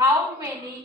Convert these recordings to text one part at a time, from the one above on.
How many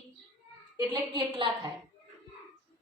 એટલે કેટલા થાય.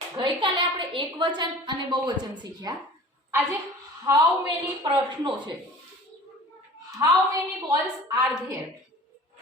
ગઈકાલે આપણે એકવચન અને બહુવચન શીખ્યા. આજે હાઉ મેની પ્રશ્નો છે. How many balls are there?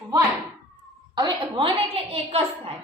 1. હવે 1 એટલે એક જ થાય.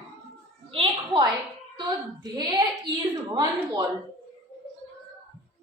એક હોય તો ધેર ઇઝ 1 બોલ.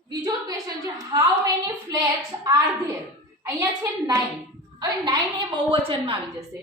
બીજો ક્વેશ્ચન છે how many flags R there? અહીંયા છે 9. હવે 9 એ બહુવચનમાં આવી જશે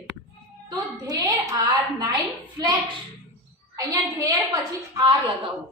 તો ધેર આર 9 ફ્લેગ્સ. અહીંયા ધેર પછી આર લગાવું.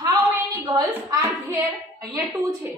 How many girls are there? અહીંયા 2 છે.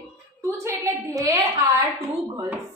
2 છે એટલે there are 2 girls.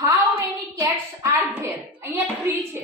How many cats are there? અહીંયા 3 છે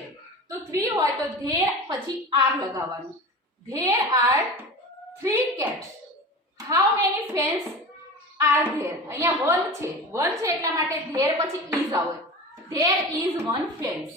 તો 3 હોય તો ધેર પછી આર લગાવવાનું. There are 3 cats. How many fans R there? અહીંયા 1 છે. 1 છે એટલા માટે ધેર પછી ઇઝ આવે. There is 1 fans.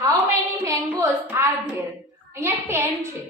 How many mangoes are there? અહીંયા 10 છે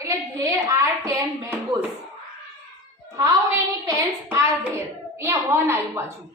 એટલે there R 10 mangoes. How many Pence R there? અહીંયા 1 આવ્યું પાછું.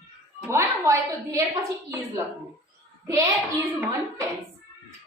1 હોય તો ધેર પછી ઇઝ લખવું. There is 1 pens.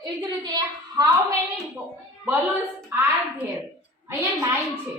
એવી જ રીતે how many balloons are there? અહીંયા 9 છે.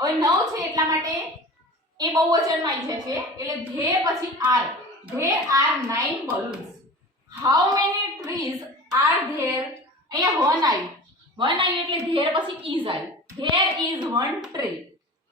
હવે 9 છે એટલા માટે એ બહુવચનમાં આવી જશે એટલે ધેર પછી are. There are 9 balloons. How many trees are there? અહીંયા 1 આવ્યું. 1 આવ્યું એટલે ધેર પછી ઇઝ આવ્યું. There is 1 tree.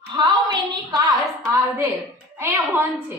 How many cars R there? અહીંયા 1 છે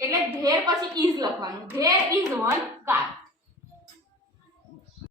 એટલે ધેર પછી ઇઝ લખવાનું. ધેર ઇઝ 1 કાર.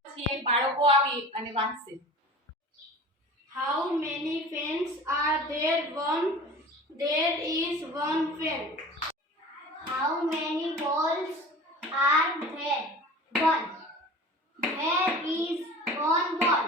પછી એક બાળકો આવી અને વાંચશે. How many fans are there? 1. There is 1 fan. How many balls are there? 1. There is 1 ball.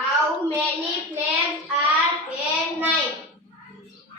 How many flags are there? 9.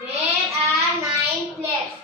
There are 9 flags.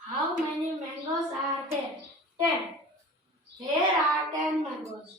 How many mangoes are there? 10. There are 10 mangoes.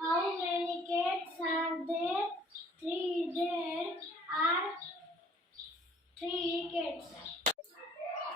How many cats are there? 3. There are 3 cats.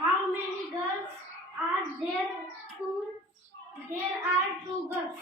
How many girls are there? 2. There are 2 girls.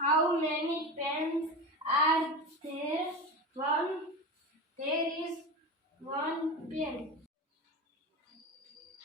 How many pens are there? 1. There is 1 pen.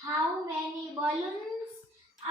How many balloons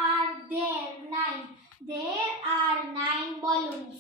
are there? 9. There are 9 balloons.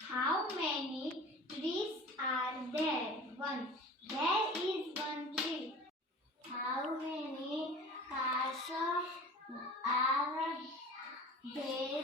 How many trees are there? 1. There is 1 tree. How many cars are there? There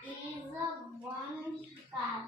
is 1 car.